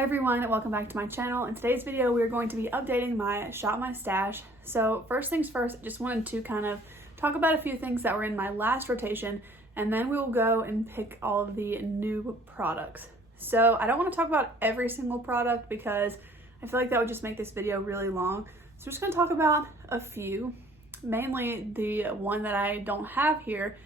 Hi everyone, welcome back to my channel. In today's video, we're going to be updating my Shop My Stash. So first things first, I just wanted to kind of talk about a few things that were in my last rotation, and then we will go and pick all of the new products. So I don't want to talk about every single product because I feel like that would just make this video really long. So I'm just going to talk about a few, mainly the one that I don't have here,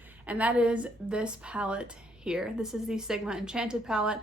and that is this palette here. This is the Sigma Enchanted palette.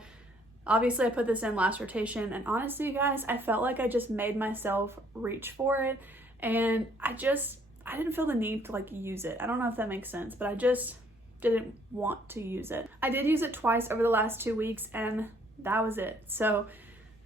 Obviously I put this in last rotation, and honestly you guys, I felt like I just made myself reach for it, and I didn't feel the need to use it. I don't know if that makes sense, but I just didn't want to use it. I did use it twice over the last 2 weeks and that was it. So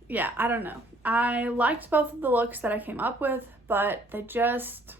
yeah, I don't know. I liked both of the looks that I came up with, but they just,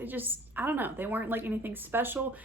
I don't know, they weren't like anything special.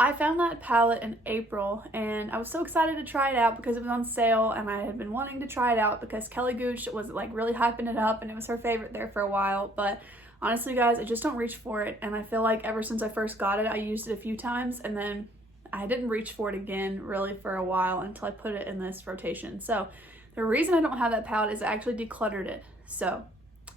I found that palette in April and I was so excited to try it out because it was on sale, and I had been wanting to try it out because Kelly Gooch was really hyping it up and it was her favorite there for a while. But honestly guys, I just don't reach for it, and I feel like ever since I first got it, I used it a few times and then I didn't reach for it again really for a while until I put it in this rotation. So the reason I don't have that palette is I actually decluttered it. So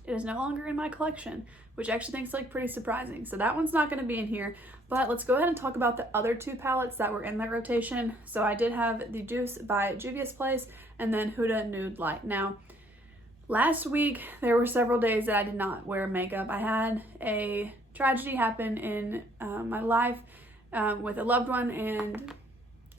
it is no longer in my collection, which I actually think is pretty surprising. So that one's not going to be in here, but let's go ahead and talk about the other two palettes that were in that rotation. So I did have the Juice by Juvia's Place and then Huda Nude Light. Now, last week there were several days that I did not wear makeup. I had a tragedy happen in my life with a loved one, and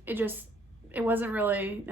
it wasn't really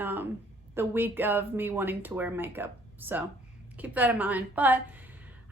the week of me wanting to wear makeup. So keep that in mind. But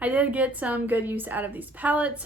I did get some good use out of these palettes.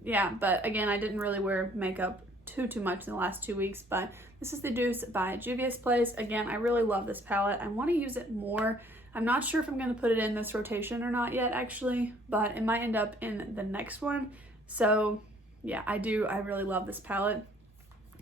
Yeah, but again, I didn't really wear makeup too much in the last 2 weeks. But this is the Juice by Juvia's Place. Again, I really love this palette. I want to use it more. I'm not sure if I'm going to put it in this rotation or not yet, actually, but it might end up in the next one. So yeah, I really love this palette.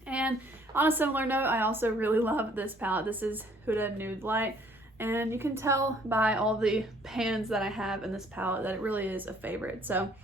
And on a similar note, I also really love this palette. This is Huda Nude Light. And you can tell by all the pans that I have in this palette that it really is a favorite. So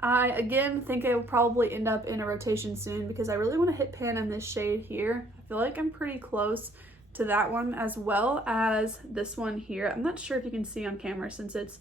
I, again, think it will probably end up in a rotation soon because I really want to hit pan in this shade here. I feel like I'm pretty close to that one as well as this one here. I'm not sure if you can see on camera since it's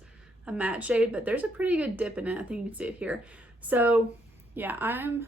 a matte shade, but there's a pretty good dip in it. I think you can see it here. So yeah, I'm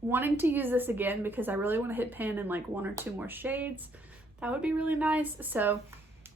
wanting to use this again because I really want to hit pan in one or two more shades. That would be really nice. So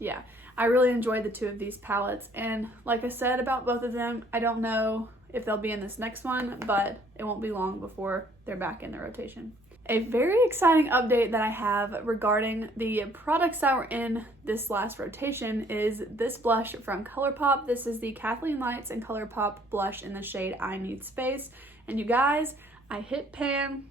yeah, I really enjoyed the two of these palettes, and like I said about both of them, I don't know if they'll be in this next one, but it won't be long before they're back in the rotation. A very exciting update that I have regarding the products that were in this last rotation is this blush from Colourpop. This is the Kathleen Lights and Colourpop blush in the shade I Need Space, and you guys, I hit pan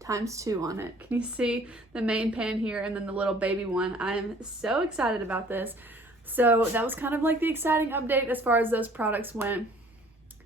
×2 on it. Can you see the main pan here and then the little baby one? I am so excited about this. So that was kind of the exciting update as far as those products went,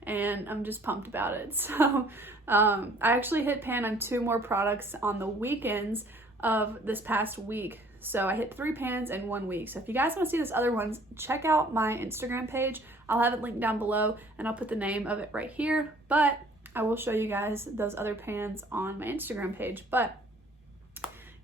and I'm just pumped about it. So I actually hit pan on 2 more products on the weekends of this past week. So I hit 3 pans in 1 week. So if you guys want to see those other ones, check out my Instagram page. I'll have it linked down below and I'll put the name of it right here. But I will show you guys those other pans on my Instagram page. But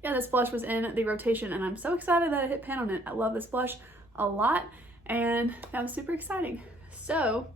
yeah, this blush was in the rotation and I'm so excited that I hit pan on it. I love this blush a lot and that was super exciting. So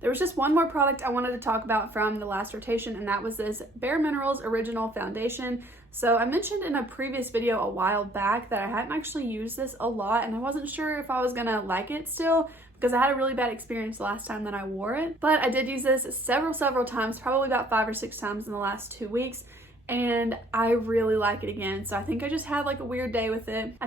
there was just one more product I wanted to talk about from the last rotation, and that was this Bareminerals Original Foundation. So I mentioned in a previous video a while back that I hadn't actually used this a lot, and I wasn't sure if I was gonna like it still because I had a really bad experience last time that I wore it. But I did use this several times, probably about 5 or 6 times in the last 2 weeks, and I really like it again. So I think I just had a weird day with it. I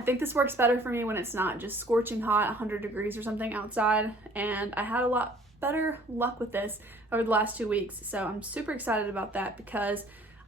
think this works better for me when it's not just scorching hot 100 degrees or something outside, and I had a lot better luck with this over the last 2 weeks. So I'm super excited about that because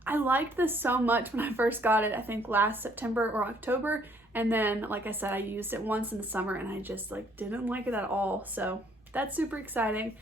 I liked this so much when I first got it, I think last September or October. And then, like I said, I used it once in the summer and I just didn't like it at all. So that's super exciting.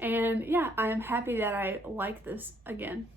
And yeah, I am happy that I like this again.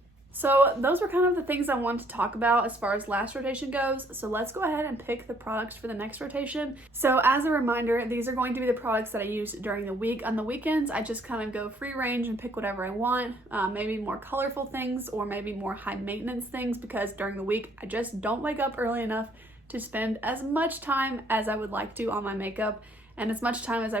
So those were kind of the things I wanted to talk about as far as last rotation goes. So let's go ahead and pick the products for the next rotation. So as a reminder, these are going to be the products that I use during the week. On the weekends, I just kind of go free range and pick whatever I want. Maybe more colorful things or maybe more high maintenance things, because during the week, I just don't wake up early enough to spend as much time as I would like to on my makeup and as much time as I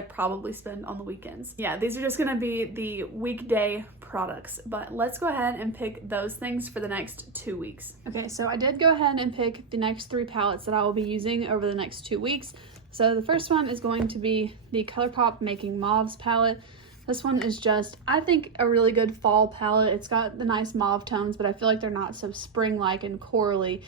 probably spend on the weekends. Yeah, these are just gonna be the weekday products, but let's go ahead and pick those things for the next 2 weeks. Okay, so I did go ahead and pick the next 3 palettes that I will be using over the next 2 weeks. So the first one is going to be the Colourpop Making Mauves palette. This one is just, I think, a really good fall palette. It's got the nice mauve tones, but I feel like they're not so spring-like and corally.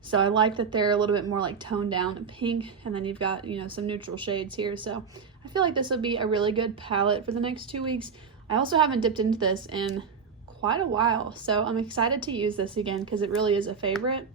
So I like that they're a little bit more like toned down and pink, and then you've got, you know, some neutral shades here. So I feel like this will be a really good palette for the next 2 weeks. I also haven't dipped into this in quite a while, so I'm excited to use this again because it really is a favorite.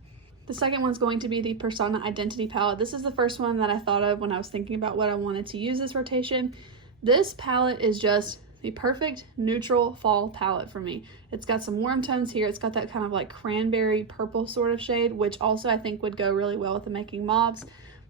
The second one's going to be the Persona Identity palette. This is the first one that I thought of when I was thinking about what I wanted to use this rotation. This palette is just the perfect neutral fall palette for me. It's got some warm tones here. It's got that kind of like cranberry purple sort of shade, which also I think would go really well with the Making Mauves.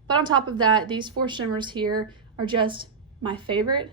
But on top of that, these 4 shimmers here are just my favorite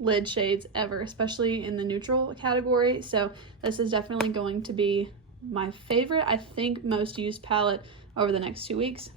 lid shades ever, especially in the neutral category. So this is definitely going to be my favorite, I think, most used palette over the next 2 weeks.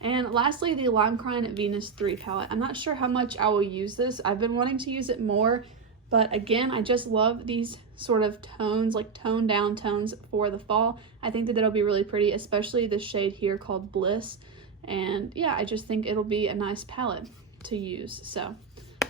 And lastly, the Lime Crime Venus 3 palette. I'm not sure how much I will use this. I've been wanting to use it more, but again, I just love these sort of tones, like toned down tones for the fall. I think that it'll be really pretty, especially this shade here called Bliss. And yeah, I just think it'll be a nice palette to use. So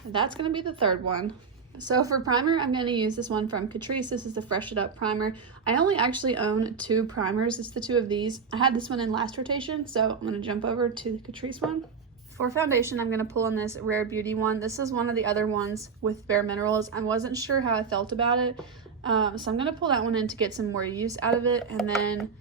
that's going to be the third one. So for primer, I'm going to use this one from Catrice. This is the Fresh It Up primer. I only actually own 2 primers. It's the 2 of these. I had this one in last rotation, so I'm going to jump over to the Catrice one. For foundation, I'm going to pull in this Rare Beauty one. This is one of the other ones with Bareminerals. I wasn't sure how I felt about it, so I'm going to pull that one in to get some more use out of it. And then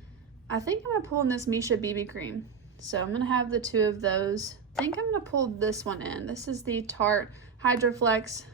I think I'm going to pull in this Misha BB cream. So I'm going to have the 2 of those. I think I'm going to pull this one in. This is the Tarte Hydroflex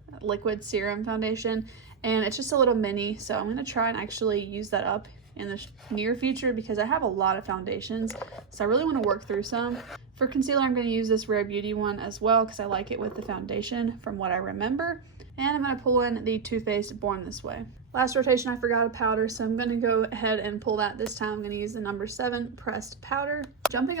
liquid serum foundation, and it's just a little mini, so I'm going to try and actually use that up in the near future because I have a lot of foundations, so I really want to work through some. For concealer, I'm going to use this Rare Beauty one as well because I like it with the foundation from what I remember. And I'm going to pull in the Too Faced Born This Way. Last rotation I forgot a powder, so I'm going to go ahead and pull that this time. I'm going to use the number 7 pressed powder. Jumping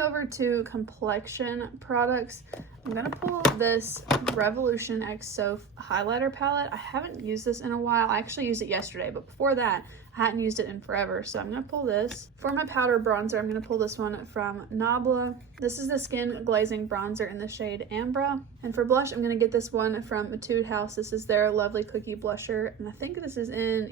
over to complexion products, I'm going to pull this Revolution X Soph highlighter palette. I haven't used this in a while. I actually used it yesterday, but before that, I hadn't used it in forever, so I'm going to pull this. For my powder bronzer, I'm going to pull this one from Nabla. This is the Skin Glazing Bronzer in the shade Ambra. And for blush, I'm going to get this one from Etude House. This is their Lovely Cookie Blusher, and I think this is in,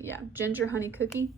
yeah, Ginger Honey Cookie.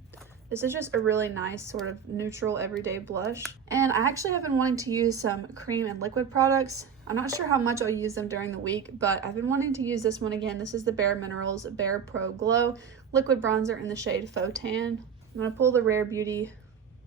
This is just a really nice sort of neutral everyday blush. And I actually have been wanting to use some cream and liquid products. I'm not sure how much I'll use them during the week, but I've been wanting to use this one again. This is the Bareminerals Bare Pro Glow Liquid Bronzer in the shade Faux Tan. I'm going to pull the Rare Beauty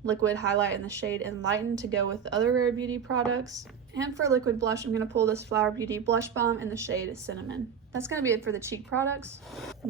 liquid highlight in the shade Enlighten to go with the other Rare Beauty products. And for liquid blush, I'm going to pull this Flower Beauty Blush Balm in the shade Cinnamon. That's going to be it for the cheek products.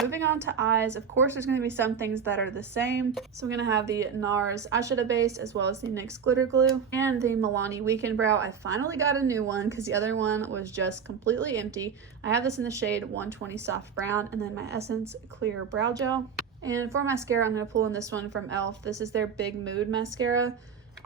Moving on to eyes, of course there's going to be some things that are the same. So I'm going to have the NARS eyeshadow base as well as the NYX glitter glue and the Milani Weekend Brow. I finally got a new one because the other one was just completely empty. I have this in the shade 120 Soft Brown and then my Essence Clear Brow Gel. And for mascara, I'm going to pull in this one from e.l.f. This is their Big Mood mascara.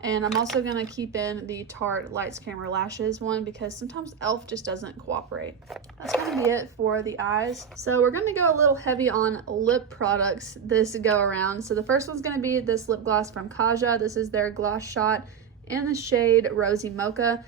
And I'm also going to keep in the Tarte Lights Camera Lashes one because sometimes e.l.f. just doesn't cooperate. That's going to be it for the eyes. So we're going to go a little heavy on lip products this go around. So the first one's going to be this lip gloss from Kaja. This is their Gloss Shot in the shade Rosy Mocha.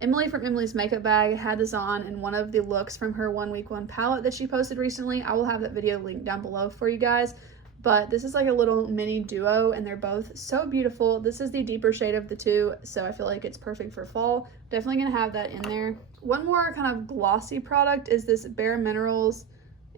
Emily from Emily's Makeup Bag had this on in one of the looks from her 1 week 1 palette that she posted recently. I will have that video linked down below for you guys. But this is like a little mini duo and they're both so beautiful. This is the deeper shade of the 2, so I feel like it's perfect for fall. Definitely gonna have that in there. One more kind of glossy product is this Bareminerals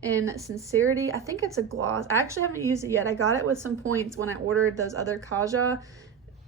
in Sincerity. I think it's a gloss. I actually haven't used it yet. I got it with some points when I ordered those other Kaja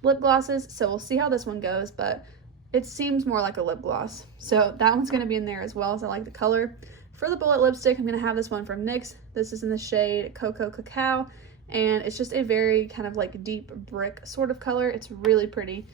lip glosses, so we'll see how this one goes, but it seems more like a lip gloss. So that one's gonna be in there as well, as I like the color. For the bullet lipstick, I'm going to have this one from NYX. This is in the shade Cocoa Cacao, and it's just a very kind of like deep brick sort of color. It's really pretty.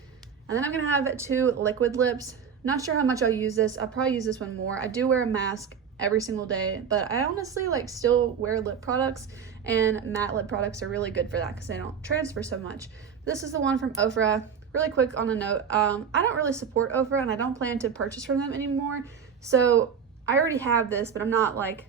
And then I'm going to have 2 liquid lips. Not sure how much I'll use this. I'll probably use this one more. I do wear a mask every single day, but I honestly like still wear lip products, and matte lip products are really good for that because they don't transfer so much. This is the one from Ofra, really quick on a note, I don't really support Ofra and I don't plan to purchase from them anymore. So I already have this, but I'm not like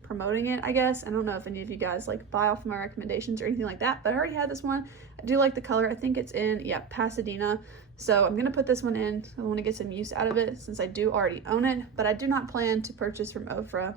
promoting it, I guess. I don't know if any of you guys like buy off my recommendations or anything like that, but I already had this one. I do like the color. I think it's in, yeah, Pasadena. So I'm gonna put this one in. I want to get some use out of it since I do already own it, but I do not plan to purchase from Ofra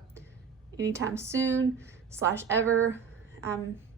anytime soon / ever.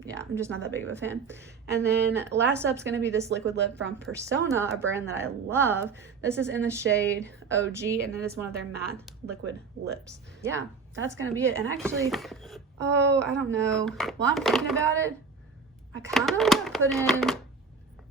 Yeah, I'm just not that big of a fan. And then last up is going to be this liquid lip from Persona, a brand that I love. This is in the shade OG, and it is one of their matte liquid lips. Yeah, that's going to be it. And actually, oh, I don't know. While I'm thinking about it, I kind of want to put in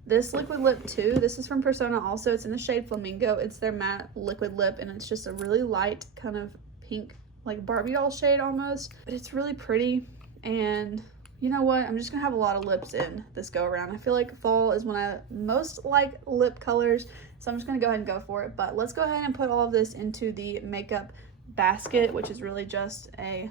this liquid lip too. This is from Persona also. It's in the shade Flamingo. It's their matte liquid lip, and it's just a really light kind of pink, like Barbie doll shade almost. But it's really pretty, and you know what? I'm just gonna have a lot of lips in this go around. I feel like fall is when I most like lip colors, so I'm just gonna go ahead and go for it. But let's go ahead and put all of this into the makeup basket, which is really just a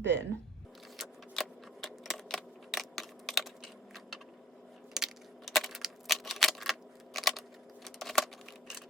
bin.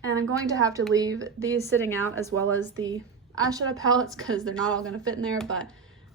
And I'm going to have to leave these sitting out as well as the eyeshadow palettes because they're not all gonna fit in there, but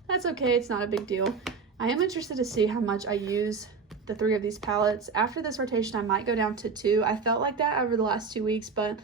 that's okay, it's not a big deal. I am interested to see how much I use the 3 of these palettes. After this rotation, I might go down to 2. I felt like that over the last 2 weeks, but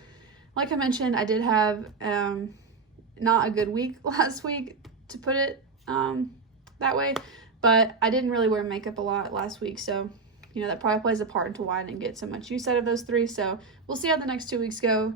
like I mentioned, I did have not a good week last week, to put it that way, but I didn't really wear makeup a lot last week, so you know, that probably plays a part into why I didn't get so much use out of those 3, so we'll see how the next 2 weeks go.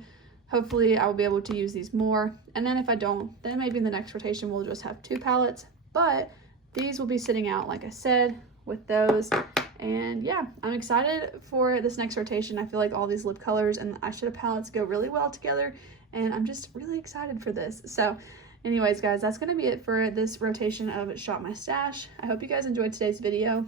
Hopefully, I will be able to use these more, and then if I don't, then maybe in the next rotation, we'll just have 2 palettes, but these will be sitting out, like I said, with those. And yeah, I'm excited for this next rotation. I feel like all these lip colors and the eyeshadow palettes go really well together, and I'm just really excited for this. So anyways, guys, that's going to be it for this rotation of Shop My Stash. I hope you guys enjoyed today's video.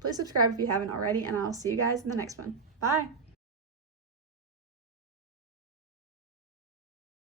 Please subscribe if you haven't already, and I'll see you guys in the next one. Bye!